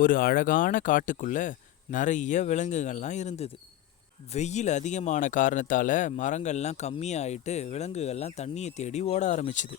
ஒரு அழகான காட்டுக்குள்ள நிறைய விலங்குகள்லாம் இருந்தது. வெயில் அதிகமான காரணத்தால் மரங்கள்லாம் கம்மியாயிட்டு விலங்குகள்லாம் தண்ணியை தேடி ஓட ஆரம்பிச்சுது.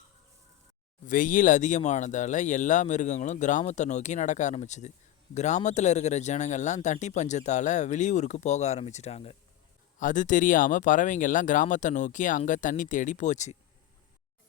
வெயில் அதிகமானதால் எல்லா மிருகங்களும் கிராமத்தை நோக்கி நடக்க ஆரம்பிச்சுது. கிராமத்தில் இருக்கிற ஜனங்கள்லாம் தண்ணி பஞ்சத்தால் வெளியூருக்கு போக ஆரம்பிச்சிட்டாங்க. அது தெரியாமல் பறவைங்கள்லாம் கிராமத்தை நோக்கி அங்கே தண்ணி தேடி போச்சு.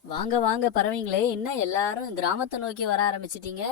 வாங்க வாங்க பறவைங்களே, என்ன எல்லாரும் கிராமத்தை நோக்கி வர ஆரம்பிச்சிட்டீங்க?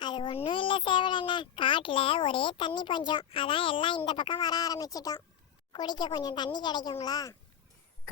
அது ஒன்றும் இல்லை சேவலண்ணா, காட்டில் ஒரே தண்ணி பஞ்சம், அதான் எல்லாம் இந்த பக்கம் வர ஆரம்பிச்சிட்டோம். குடிக்க கொஞ்சம் தண்ணி கிடைக்குங்களா?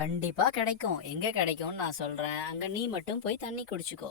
கண்டிப்பாக கிடைக்கும். எங்கே கிடைக்கும்னு நான் சொல்கிறேன், அங்கே நீ மட்டும் போய் தண்ணி குடிச்சிக்கோ.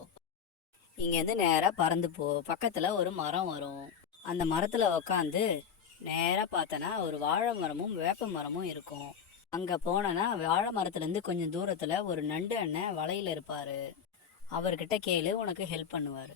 இங்கேருந்து நேராக பறந்து போ, பக்கத்தில் ஒரு மரம் வரும். அந்த மரத்தில் உக்காந்து நேராக பார்த்தனா ஒரு வாழை மரமும் வேப்ப மரமும் இருக்கும். அங்கே போனனா வாழை மரத்துலேருந்து கொஞ்சம் தூரத்தில் ஒரு நண்டு அண்ணன் வலையில் இருப்பார். அவர்கிட்ட கேளு, உனக்கு ஹெல்ப் பண்ணுவார்.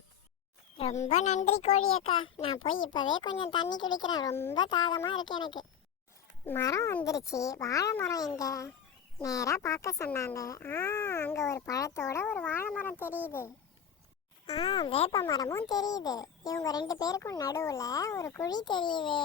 ரொம்ப நன்றி கோழி அக்கா, நான் போய் இப்போவே கொஞ்சம் தண்ணி குடிக்கிறேன், ரொம்ப தாகமாக இருக்கு எனக்கு. மரம் வந்துருச்சு, வாழை மரம் எங்க? நேராக பார்க்க சொன்னாங்க. அங்கே ஒரு பழத்தோட ஒரு வாழை மரம் தெரியுது. வேப்ப மரமும் தெரியுது. இவங்க ரெண்டு பேருக்கும் நடுவில் ஒரு குழி தெரியுது.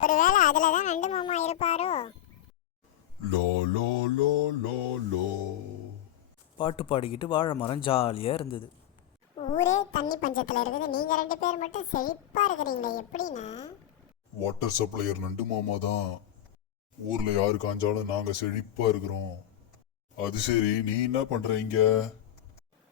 ஒருவேளை அதில் தான் நண்டு மாமா இருப்பாரோ? லோ லோ லோ லோ லோ. பாட்டு பாடிக்கிட்டு வாழை மரம் ஜாலியாக இருந்தது. ஊரே தண்ணி பஞ்சத்தில் இருக்குது, நீங்கள் ரெண்டு பேர் மட்டும் செழிப்பாக இருக்கிறீங்களே, எப்படின்னா? வாட்டர் சப்ளையர் நண்டு மாமா தான். ஊர்ல யாரு காஞ்சாலும் நாங்க செழிப்பா இருக்கிறோம். அது சரி, நீ என்ன பண்ற இங்க?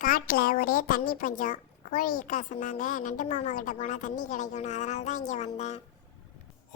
காட்டில் ஒரே தண்ணி பஞ்சம். கோழி அக்கா சொன்னாங்க நண்டு மாமா கிட்ட போனால் தண்ணி கிடைக்கணும், அதனால தான் இங்கே வந்தேன்.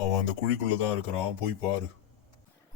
அவன் அந்த குழிக்குள்ள தான் இருக்கிறான், போய் பாரு.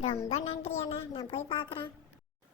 ரொம்ப நன்றி அண்ணா, நான் போய் பார்க்குறேன்.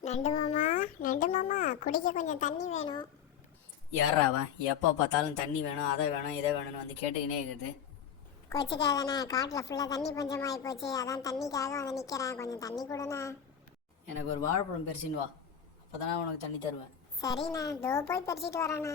நண்டு மாமா, நண்டு மாமா, குடிக்க கொஞ்சம் தண்ணி வேணும். யாரா அவன்? எப்போ பார்த்தாலும் தண்ணி வேணும், அதை வேணும், இதை வேணும்னு வந்து கேட்டுக்கினே இருக்குது. கொச்சிக்காதானே, காட்டில் ஃபுல்லாக தண்ணி பஞ்சமாகி போச்சு, அதான் தண்ணிக்காக வந்து நிற்கிறேன், கொஞ்சம் தண்ணி கொடுண்ணா. எனக்கு ஒரு வாழைப்பழம் பறிச்சுன்னு வா, அப்போ தானே உனக்கு தண்ணி தருவேன். சரிண்ணா, தோ போய் பறிச்சிட்டு வரேண்ணா.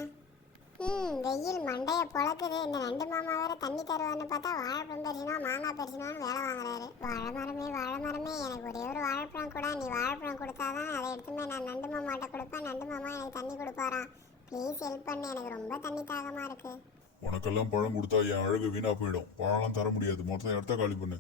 வெயில் மண்டையை பொழக்குது. இந்த நண்டு மாமா வேறு தண்ணி தருவான்னு பார்த்தா வாழைப்பழம் பறிச்சுனா மாங்காய் பறிச்சுனான்னு வேலை வாங்குறாரு. வாழை மரமே வாழை மரமே, எனக்கு ஒரே ஒரு வாழைப்பழம் கூட, நீ வாழைப்பழம் கொடுத்தாதான் அதை எடுத்துமே நான் நண்டு மாமாட்ட கொடுப்பேன், நண்டு மாமா எனக்கு தண்ணி கொடுப்பாராம். ப்ளீஸ் ஹெல்ப் பண்ணு, எனக்கு ரொம்ப தண்ணி தாகமாக இருக்குது. உனக்கெல்லாம் பழம் கொடுத்தா என் அழகு வீணா போயிடும். பழம்லாம் தர முடியாது, மொத்தம் இடத்த காலி பண்ணு.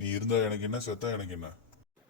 நீ இருந்தா எனக்கு என்ன, செத்தா எனக்கு என்ன?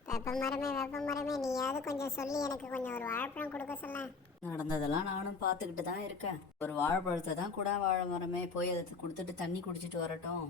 வெப்ப மரமே, நீயாவது கொஞ்சம் சொல்லி எனக்கு கொஞ்சம் ஒரு வாழைப்பழம் கொடுக்க சொல்ல. நடந்ததெல்லாம் நானும் பார்த்துக்கிட்டு தான் இருக்கேன். ஒரு வாழைப்பழத்தை தான் கூட வாழை மரமே போய் அதை கொடுத்துட்டு தண்ணி குடிச்சிட்டு வரட்டும்.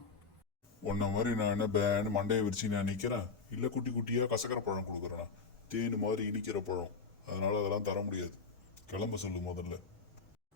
உன்ன மாதிரி நான் என்ன பேன் மண்டையை விரிச்சு நான் நிற்கிறேன்? இல்லை குட்டி குட்டியாக கசக்கிற பழம் கொடுக்குறேன்னா? தேன் மாதிரி இனிக்கிற பழம், அதனால அதெல்லாம் தர முடியாது. கிளம்ப சொல்லு முதல்ல.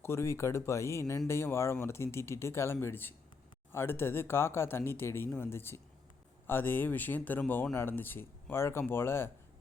குருவி கடுப்பாகி நண்டையும் வாழை மரத்தையும் தீட்டிட்டு கிளம்பிடுச்சு. அடுத்தது காக்கா தண்ணி தேடின்னு வந்துச்சு. அதே விஷயம் திரும்பவும் நடந்துச்சு. வழக்கம் போல்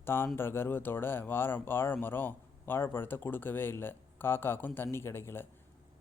தான்ற கர்வத்தோட வாழை மரம் வாழைப்பழத்தை கொடுக்கவே இல்லை. காக்காக்கும் தண்ணி கிடைக்கல.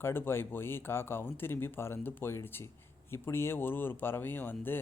கடுப்பாகி போய் காக்காவும் திரும்பி பறந்து போயிடுச்சு. இப்படியே ஒரு பறவையும் வந்து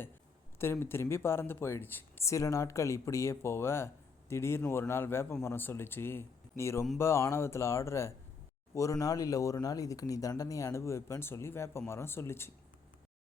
திரும்பி பறந்து போயிடுச்சு. சில நாட்கள் இப்படியே போக திடீர்னு ஒரு நாள் வேப்ப மரம் சொல்லிச்சு, நீ ரொம்ப ஆணவத்தில் ஆடுற, ஒரு நாள் இல்லை ஒரு நாள் இதுக்கு நீ தண்டனையை அனுபவிப்பேன்னு சொல்லி வேப்ப மரம் சொல்லிச்சு.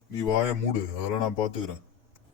நீ வாயை மூடு, அதெல்லாம் நான் பார்த்துக்கிறேன்.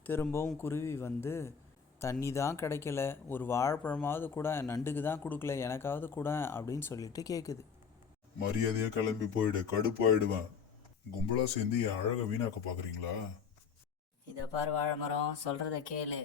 திரும்பவும் குருவி வந்து, தண்ணி தான் கிடைக்கல, ஒரு வாழைப்பழமாவது கூட நண்டுக்கு தான் கொடுக்கல, எனக்காவது கூட அப்படின்னு சொல்லிட்டு கேட்குது. மரியாதையாக கிளம்பி போயிடு, கடுப்பு ஆயிடுவேன். கும்பலாக சேர்ந்து என் அழகை வீணாக்க பார்க்குறீங்களா? இதை பாரு வாழை மரம், சொல்கிறத கேளு.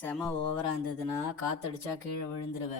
செம ஓவராக இருந்ததுன்னா காத்தடிச்சா கீழே விழுந்துருவ.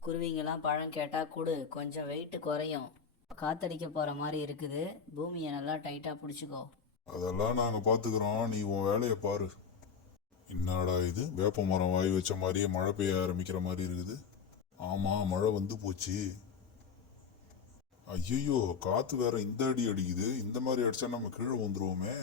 குருவிங்கெல்லாம் பழம் கேட்டால் கொடு, கொஞ்சம் வெயிட்டு குறையும். காத்தடிக்க போகிற மாதிரி இருக்குது, பூமியை நல்லா டைட்டாக பிடிச்சிக்கோ. அதெல்லாம் நாங்கள் பார்த்துக்குறோம், நீ உன் வேலையை பாரு. என்னடா இது, வேப்ப மரம் வாய் வச்ச மாதிரியே மழை பெய்ய ஆரம்பிக்கிற மாதிரி இருக்குது. ஆமாம், மழை வந்து போச்சு. ஐயோ, காற்று வேற இந்த அடி அடிக்குது. இந்த மாதிரி அடிச்சா நம்ம கீழே வந்துருவோமே.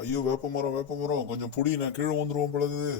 ஐயோ, வேப்ப மரம் கொஞ்சம் புடி, நான் கீழே வந்துருவோம் பழகுது.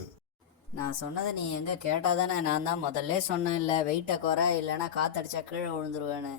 நான் சொன்னதை நீ எங்கே கேட்டாதானே? நான் தான் முதல்ல சொன்னேன் இல்லை, வெயிட்டை குறை, இல்லைன்னா காத்தடிச்சா கீழே விழுந்துருவேன்னு.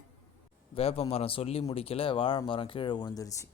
வேப்ப மரம் சொல்லி முடிக்கல, வாழை மரம் கீழே விழுந்துருச்சு.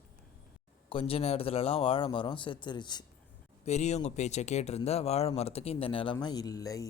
கொஞ்ச நேரத்துலலாம் வாழை மரம் செத்துருச்சு. பெரியவங்க பேச்சை கேட்டிருந்தா வாழை மரத்துக்கு இந்த நிலைமை இல்லை.